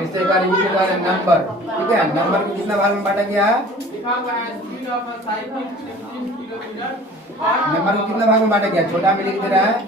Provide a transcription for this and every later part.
फिर से एक बार रिपीट हुआ नंबर, ठीक है। नंबर को कितना भाग में बांटा गया है? नंबर को कितना भाग में बांटा गया? छोटा में लिख दे रहा है।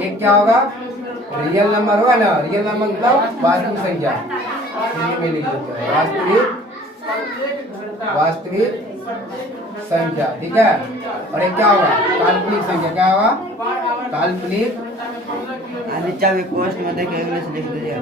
एक क्या होगा? रियल नंबर होगा ना, रियल नंबर मतलब वास्तविक संख्या, हिंदी में लिख देते हैं वास्तविक संख्या, ठीक है। और एक क्या होगा? काल्पनिक संख्या। क्या होगा? काल्पनिक पोस्ट में देख इंग्लिश लिख दीजिए।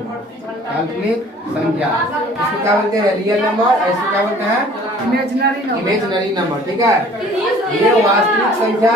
काल्पनिक संख्या, इसको क्या बोलते हैं? Real number. ऐसे क्या बोलते हैं? इमेजिनरी नंबर, ठीक है। ये वास्तविक संख्या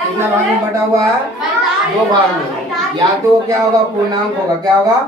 कितना भाग में बटा हुआ है? दो भाग में। या तो क्या होगा? पूर्णांक होगा। क्या होगा?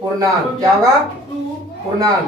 पूर्णांक। क्या होगा? पूर्णांक।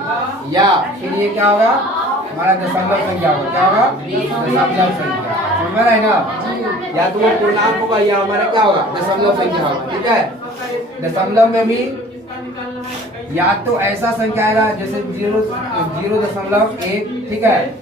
या फिर ये क्या होगा? हमारा दशमलव संख्या होगा। क्या होगा? दशमलव संख्या। समझ में रहा है ना? या तो वो पूर्णांक होगा या हमारा क्या होगा? दशमलव संख्या होगा, ठीक है। दशमलव में भी या तो ऐसा संख्या आएगा जैसे 0.1, ठीक है,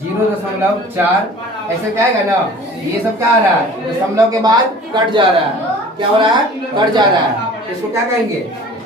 0.4, ऐसे क्या आएगा ना। ये सब क्या आ रहा है? दशमलव के बाद कट जा रहा है। क्या हो रहा है? कट जा रहा है। इसको क्या कहेंगे?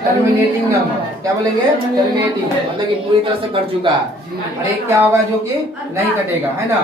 Terminating number. क्या बोलेंगे? टर्मिनेटिंग, मतलब कि पूरी तरह से कट चुका है। और एक क्या होगा जो कि नहीं कटेगा, है ना।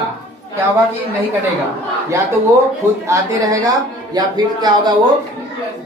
क्या होगा कि नहीं कटेगा? या तो वो खुद आते रहेगा या फिर क्या होगा? वो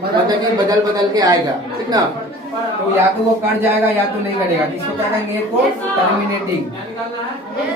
मतलब कि बदल के आएगा, ठीक ना। तो या तो वो कट जाएगा या तो नहीं कटेगा। इसको क्या कहेंगे? एक को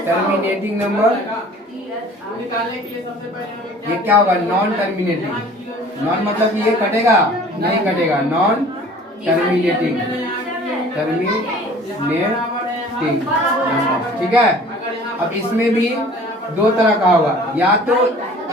टर्मिनेटिंग नंबर। ये क्या होगा? Non terminating. नॉन मतलब कि ये कटेगा नहीं कटेगा। नॉन टर्मिनेटिंग नंबर, ठीक है। अब इसमें भी दो तरह का होगा। या तो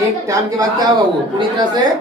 एक टाइम के बाद क्या होगा? वो पूरी तरह से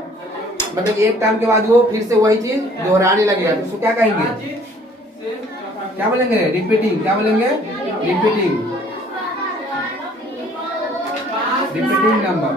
मतलब एक टाइम के बाद वो फिर से वही चीज दोहराने लगेगा। तो उसको क्या कहेंगे? क्या बोलेंगे? रिपीटिंग। क्या बोलेंगे? Repeating number.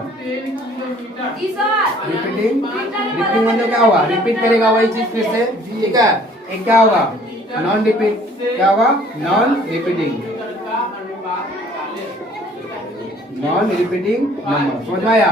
रिपीटिंग मतलब क्या होगा? रिपीट करेगा वही चीज फिर से, ठीक है। एक क्या होगा? Non repeat. क्या होगा? Non repeating number. समझ में आया?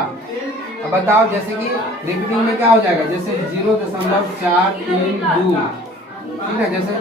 अब बताओ, जैसे कि रिपीटिंग में क्या हो जाएगा? जैसे 0.432, ठीक है। जैसे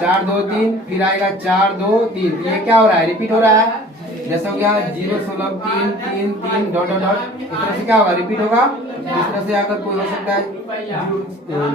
4 2 3, फिर आएगा 4 2 3। ये क्या हो रहा है? रिपीट हो रहा है। जैसे हो गया 0.333 डॉट डॉट डॉट। इस तरह से क्या होगा? रिपीट होगा। इस तरह से अगर कोई हो सकता है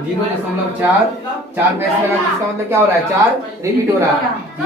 0.4 4 पैसे लगा, इसका मतलब क्या हो रहा है? 4 रिपीट हो रहा है।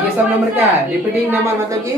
ये सब नंबर क्या है? रिपीटिंग नंबर, मतलब कि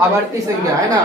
आवर्ती संख्या, है ना।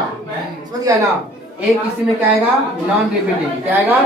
समझ गया ना। एक इसी में क्या आएगा? Non repeating. क्या आएगा?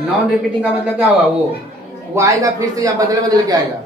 नॉन रिपीटिंग का मतलब क्या होगा? वो आएगा फिर से या बदल के आएगा?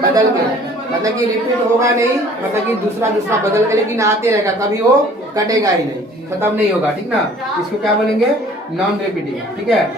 बदल के, मतलब कि रिपीट होगा नहीं, मतलब कि दूसरा बदल के, लेकिन आते रहेगा, कभी वो कटेगा ही नहीं, खत्म नहीं होगा, ठीक ना। इसको क्या बोलेंगे? नॉन रिपीटिंग, ठीक है।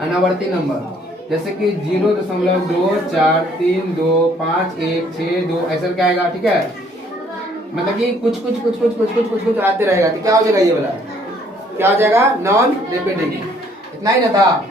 अनावर्ती नंबर, जैसे कि 0.2432516 ऐसा क्या आएगा, ठीक है। मतलब कि कुछ आते रहेगा, तो क्या हो जाएगा? ये वाला क्या हो जाएगा? Non repeating. इतना ही ना था।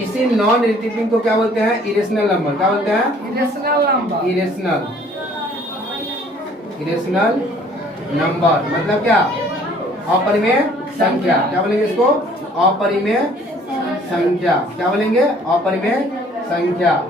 इसी नॉन रिपीटिंग को क्या बोलते हैं? Irrational number. क्या बोलते हैं? इरेशनल नंबर मतलब क्या? अपरिमेय संख्या। क्या बोलेंगे इसको? अपरिमेय संख्या। क्या बोलेंगे? अपरिमेय संख्या।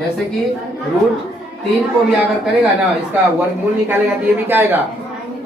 जैसे कि √3 को भी अगर करेगा ना, इसका वर्गमूल निकालेगा तो ये भी क्या आएगा?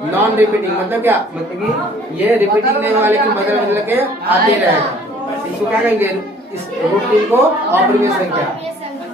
Non repeating. मतलब क्या? मतलब कि ये रिपीटिंग नहीं होगा, लेकिन बदल के आते रहेगा। इसको क्या कहेंगे? इस √3 को अपरिमेय संख्या।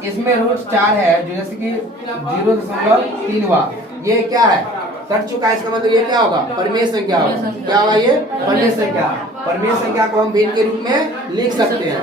इसमें √4 है, जो जैसे कि 0.3 हुआ, ये क्या है? कट चुका है, इसका मतलब ये क्या होगा? परिमेय संख्या होगा। क्या होगा? ये परिमेय संख्या। परिमेय संख्या को हम भिन्न के रूप में लिख सकते हैं,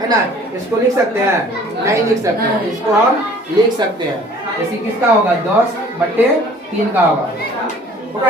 है ना। इसको लिख सकते हैं? नहीं लिख सकते हैं। इसको हम लिख सकते हैं। जैसे किसका होगा? 10/3 का होगा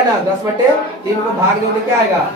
ना। 10/3 को भाग दोगे क्या आएगा?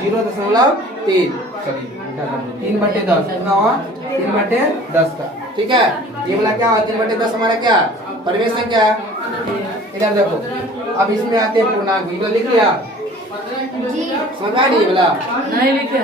0.3, सॉरी 3/10 कितना होगा? 3/10 का, ठीक है। ये वाला क्या होगा? 3/10 हमारा क्या? परिमेय संख्या है। इधर देखो, अब इसमें आते हैं पूर्णांक। ये लिख लिया? समझ में नहीं बोला? नहीं लिखे।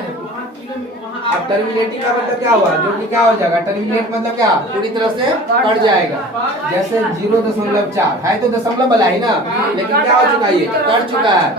अब टर्मिनेटिंग का मतलब क्या हुआ? जो कि क्या हो जाएगा? टर्मिनेट मतलब क्या? पूरी तरह से कट जाएगा। जैसे 0.4 है तो दशमलव वाला है ना, लेकिन क्या हो चुका है? ये कट चुका है।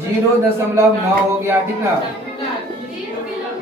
0.9 हो गया, ठीक ना।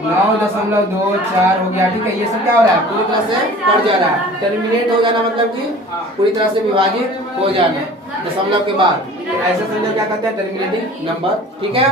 9.24 हो गया। ठीक है, ये सब क्या हो रहा है, पूरी तरह से कट जा रहा है। टर्मिनेट हो जाना मतलब कि पूरी तरह से विभाजित हो जाना दशमलव के बाद, ऐसे समझो क्या कहते हैं, टर्मिनेटिंग नंबर। ठीक है,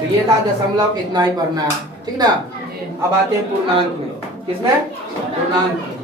तो ये था दशमलव, इतना ही पढ़ना है। ठीक ना, अब आते हैं पूर्णांक में। किसमें, पूर्णांक में।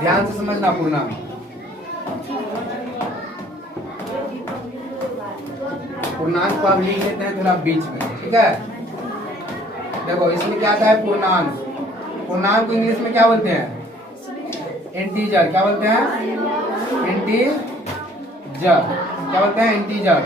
ध्यान से समझना पूर्णांक। पूर्णांक को आप लिख लेते हैं थोड़ा बीच में। ठीक है, देखो इसमें क्या आता है, पूर्णांक। पूर्णांक को इंग्लिश में क्या बोलते हैं, इंटीजर। क्या बोलते हैं, इंटीजर। क्या बोलते हैं, इंटीजर।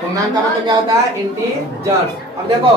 पूर्णांक का मतलब क्या होता है, इंटीजर। अब देखो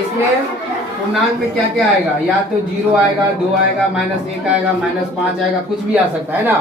इसमें पूर्णांक में क्या क्या आएगा, या तो 0 आएगा, 2 आएगा, -1 आएगा, -5 आएगा, कुछ भी आ सकता है ना।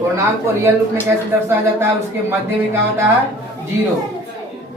पूर्णांक को रियल रूप में कैसे दर्शाया जाता है, उसके मध्य में क्या होता है, 0।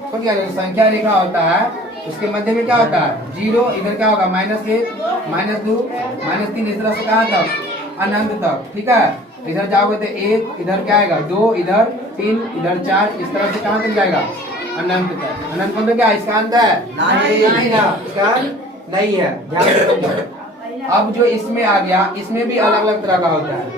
तो क्या संख्या रेखा होता है, उसके मध्य में क्या होता है, 0। इधर क्या होगा, -1, -2, -3, इस तरह से कहाँ तक, अनंत तक। ठीक है, इधर जाओगे तो 1, इधर क्या आएगा, 2, इधर 3, इधर 4, इस तरह से कहाँ तक जाएगा, अनंत तक। अनंत मतलब क्या, इसका अंत है, नहीं ना, इसका नहीं है। ध्यान से समझो। अब जो इसमें आ गया, इसमें भी अलग अलग तरह का होता है।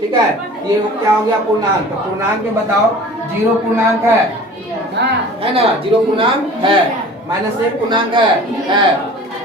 ठीक है, ये क्या हो गया, पूर्णांक। तो पूर्णांक में बताओ, 0 पूर्णांक है ना, 0 पूर्णांक है, -1 पूर्णांक है,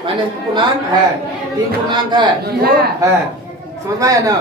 -2 पूर्णांक है, 3 पूर्णांक है। समझ में आया ना।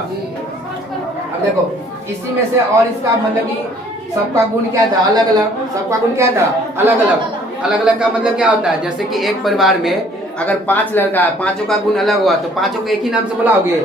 अब देखो इसी में से, और इसका मतलब कि सबका गुण क्या था, अलग अलग। सबका गुण क्या था, अलग अलग। अलग अलग का मतलब क्या होता है, जैसे कि एक परिवार में अगर 5 लड़का है, पांचों का गुण अलग हुआ तो पांचों को एक ही नाम से बुलाओगे,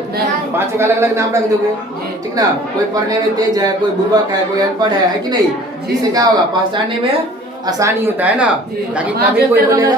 पांचों का अलग अलग नाम रख दोगे। ठीक ना, कोई पढ़ने में तेज है, कोई बुर्बक है, कोई अनपढ़ है कि नहीं। इससे क्या होगा, पहचानने में आसानी होता है ना, ताकि कभी कोई बोलेगा।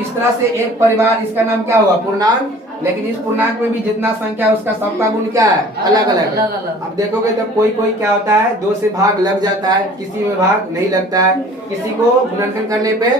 इस तरह से एक परिवार, इसका नाम क्या हुआ, पूर्णांक। लेकिन इस पूर्णांक में भी जितना संख्या है उसका सबका गुण क्या है, अलग अलग। अब देखोगे तो कोई कोई क्या होता है, 2 से भाग लग जाता है, किसी में भाग नहीं लगता है। किसी को गुणनखंड करने पे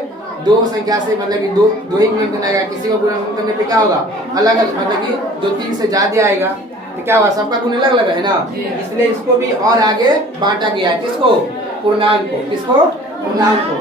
2 संख्या से मतलब कि दो ही गुणनखंड आएगा, किसी को गुणनखंड करने पे क्या होगा, अलग अलग, मतलब कि 2-3 से ज्यादा आएगा। तो क्या हुआ, सबका गुण अलग अलग है ना, इसलिए इसको भी और आगे बांटा गया है। किसको, पूर्णांक को। किसको, पूर्णांक को।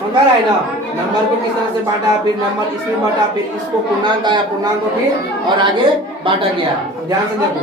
समझा रहा है ना, नंबर को किस तरह से बांटा, फिर नंबर इसमें बांटा, फिर इसको पूर्णांक आया, पूर्णांक को फिर और आगे बांटा गया। ध्यान से देखो,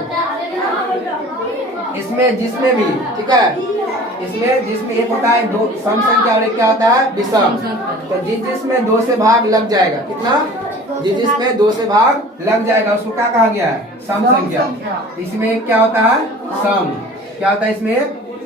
इसमें जिसमें भी, ठीक है, इसमें जिसमें एक होता है दो सम संख्या और एक क्या होता है, विषम। तो जिसमें 2 से भाग लग जाएगा, कितना, जिसमें 2 से भाग लग जाएगा उसको क्या कहा गया है, सम संख्या। इसमें एक क्या होता है, सम। क्या होता है इसमें,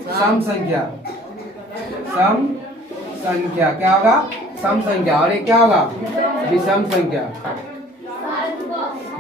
सम संख्या। सम संख्या क्या होगा, सम संख्या। और एक क्या होगा, विषम संख्या।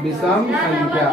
विषम संख्या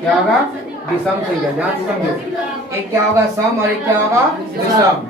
क्या होगा, विषम संख्या। ध्यान से समझो, एक क्या होगा सम और एक क्या होगा विषम।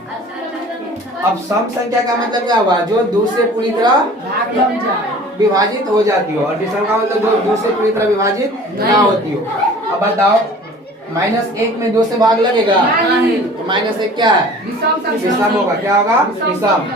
अब सम संख्या का मतलब क्या हुआ, जो 2 से पूरी तरह विभाजित हो जाती हो, और विषम का मतलब जो 2 से पूरी तरह विभाजित ना होती हो। अब बताओ, -1 में 2 से भाग लगेगा, तो -1 क्या है, विषम होगा। क्या होगा, विषम।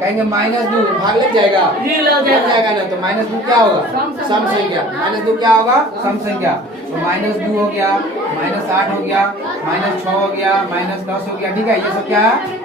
कहेंगे -2 भाग लग जाएगा, लग जाएगा ना, तो -2 क्या होगा, सम संख्या। -2 क्या होगा, सम संख्या। तो -2 हो गया, -8 हो गया, -6 हो गया, -10 हो गया। ठीक है, ये सब क्या है,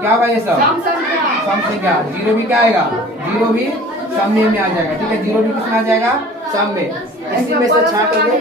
क्या होगा, ये सब सम संख्या। 0 भी क्या आएगा, 0 भी सम में आ जाएगा। ठीक है, 0 भी किसमें आ जाएगा, सम में। इसी में से छांटोगे,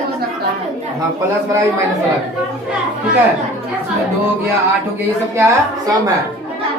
हाँ, प्लस वाला भी माइनस वाला भी। ठीक है, इसमें 2 हो गया, 8 हो गया, ये सब क्या है, सम है।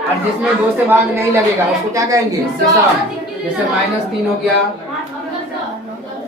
और जिसमें 2 से भाग नहीं लगेगा उसको क्या कहेंगे, विषम। जैसे -3 हो गया,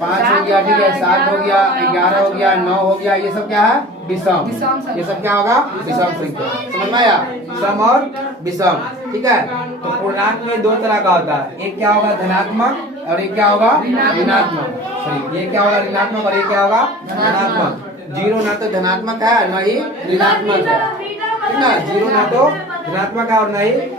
5 हो गया, ठीक है, 7 हो गया, 11 हो गया, 9 हो गया, ये सब क्या है, विषम। ये सब क्या होगा, विषम संख्या। समझ में आया, सम और विषम। ठीक है, तो पूर्णांक में 2 तरह का होता है, एक क्या होगा धनात्मक और एक क्या होगा ऋणात्मक। सॉरी, ये क्या होगा ऋणात्मक और ये क्या होगा धनात्मक। 0 ना तो धनात्मक है ना ही ऋणात्मक है, ठीक ना, 0 ना तो धनात्मक है और नहीं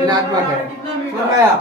ऋणात्मक है। समझ में आया,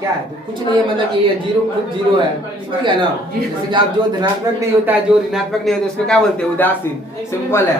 क्या है, कुछ नहीं है, मतलब ये 0 खुद 0 है। समझ गया ना, जैसे कि आप जो धनात्मक नहीं होता है, जो ऋणात्मक नहीं होता, उसको क्या बोलते हैं, उदासीन। सिंपल है,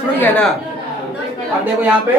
समझ गया ना। अब देखो यहाँ पे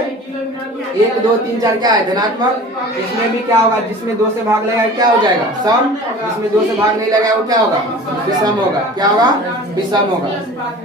1 2 3 4 क्या है, धनात्मक। इसमें भी क्या होगा, जिसमें 2 से भाग लगेगा क्या हो जाएगा, सम। जिसमें 2 से भाग नहीं लगेगा वो क्या होगा, विषम होगा। क्या होगा, विषम होगा।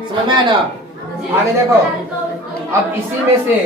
समझ में आया ना। आगे देखो, अब इसी में से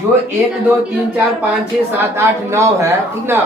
जो 1 2 3 4 5 6 7 8 9 है, ठीक ना,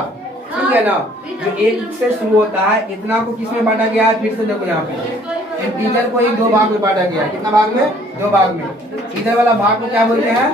ठीक है ना। जो 1 से शुरू होता है इतना को किस में बांटा गया है, फिर से देखो यहाँ पे इंटीजर को ही 2 भाग में बांटा गया है। कितना भाग में? 2 भाग में। इधर वाला भाग को क्या बोलते हैं?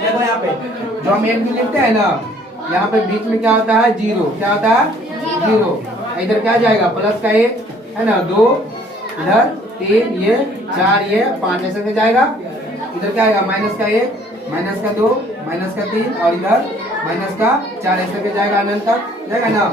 देखो यहाँ पे जो हम 1 2 लिखते हैं ना, यहाँ पे बीच में क्या होता है? 0। क्या होता है? 0। इधर क्या जाएगा? प्लस का 1 है ना, 2 इधर, 3 ये, 4 ये, 5 ऐसे से जाएगा। इधर क्या आएगा? माइनस का 1, माइनस का 2, माइनस का 3 और इधर माइनस का 4 ऐसे के जाएगा अनंत तक, जाएगा ना।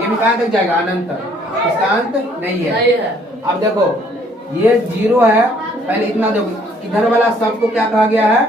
ये भी कहाँ तक जाएगा? अनंत तक। इसका अंत नहीं है। अब देखो ये 0 है, पहले इतना देखो। इधर वाला सब को क्या कहा गया है?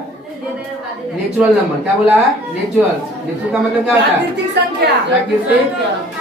Natural number. क्या बोला है? नेचुरल। नेचुरल का मतलब क्या होता है? प्राकृतिक संख्या। प्राकृतिक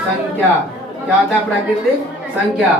संख्या। क्या होता है? प्राकृतिक संख्या,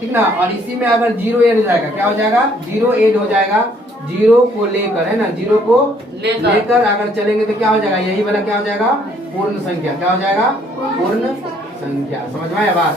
ठीक ना। और इसी में अगर 0 ऐड हो जाएगा, क्या हो जाएगा? 0 ऐड हो जाएगा। 0 को लेकर, है ना, 0 को लेकर अगर चलेंगे तो क्या हो जाएगा? यही वाला क्या हो जाएगा? पूर्ण संख्या। क्या हो जाएगा? पूर्ण संख्या। समझ में आया बात?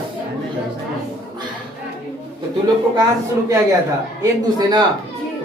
तो तुम लोग को कहाँ से शुरू किया गया था? 1 2 से ना।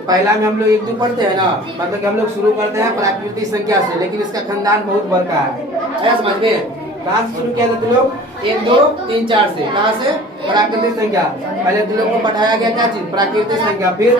पहला में हम लोग 1 2 पढ़ते हैं ना, मतलब कि हम लोग शुरू करते हैं प्राकृतिक संख्या से, लेकिन इसका खानदान बहुत बड़का है। समझ में? कहाँ से शुरू किया था तुम लोग? 1 2 3 4 से। कहाँ से? प्राकृतिक संख्या। पहले तुम लोग को पढ़ाया गया क्या चीज? प्राकृतिक संख्या, फिर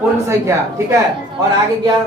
पूर्ण संख्या, ठीक है। और आगे गया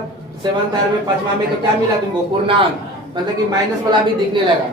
7th में 5वां में तो क्या मिला तुमको? पूर्णांक, मतलब कि माइनस वाला भी दिखने लगा।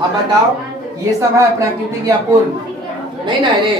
अब बताओ ये सब है प्राकृतिक या पूर्ण? नहीं ना रे,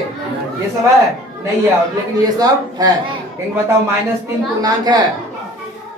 ये सब है नहीं है, लेकिन ये सब है। कहीं बताओ -3 पूर्णांक है?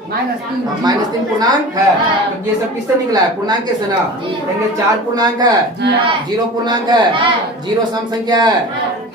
-3 पूर्णांक है। तो ये सब किससे निकला है? पूर्णांक से ना। कहेंगे 4 पूर्णांक है, 0 पूर्णांक है, 0 सम संख्या है,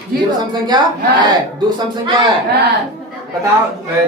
0 सम संख्या है, 2 सम संख्या है। बताओ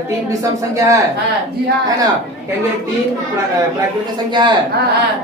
3 विषम संख्या है ना। कहेंगे 3 प्राकृतिक संख्या है,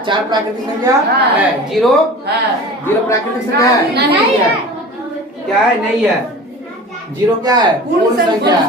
4 प्राकृतिक संख्या है, 0 प्राकृतिक संख्या है? नहीं है। क्या है? नहीं है। 0 क्या है? पूर्ण संख्या।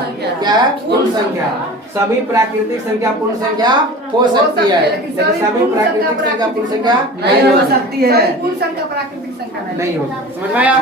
क्या है? पूर्ण संख्या। सभी प्राकृतिक संख्या पूर्ण संख्या हो सकती है, लेकिन सभी प्राकृतिक संख्या पूर्ण संख्या नहीं हो सकती है। पूर्ण संख्या प्राकृतिक संख्या नहीं हो। समझ में आया?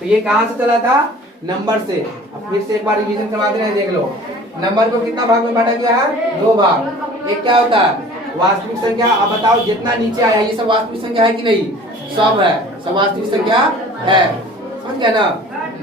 तो ये कहाँ से चला था? नंबर से। अब फिर से एक बार रिवीजन करवा दे रहे हैं, देख लो। नंबर को कितना भाग में बांटा गया है? 2 भाग। एक क्या होता है? वास्तविक संख्या। अब बताओ जितना नीचे आया ये सब वास्तविक संख्या है कि नहीं? सब है, सब वास्तविक संख्या है। समझ गया ना?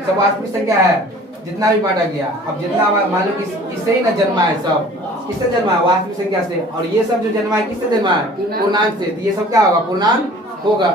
सब वास्तविक संख्या है, जितना भी बांटा गया। अब जितना मान लो इससे ही ना जन्मा है, सब किससे जन्मा है? वास्तविक संख्या से। और ये सब जो जन्मा है किससे जन्मा है? पूर्णांक से। तो ये सब क्या होगा? पूर्णांक होगा।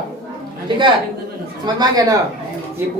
ठीक है, समझ में आ गया ना?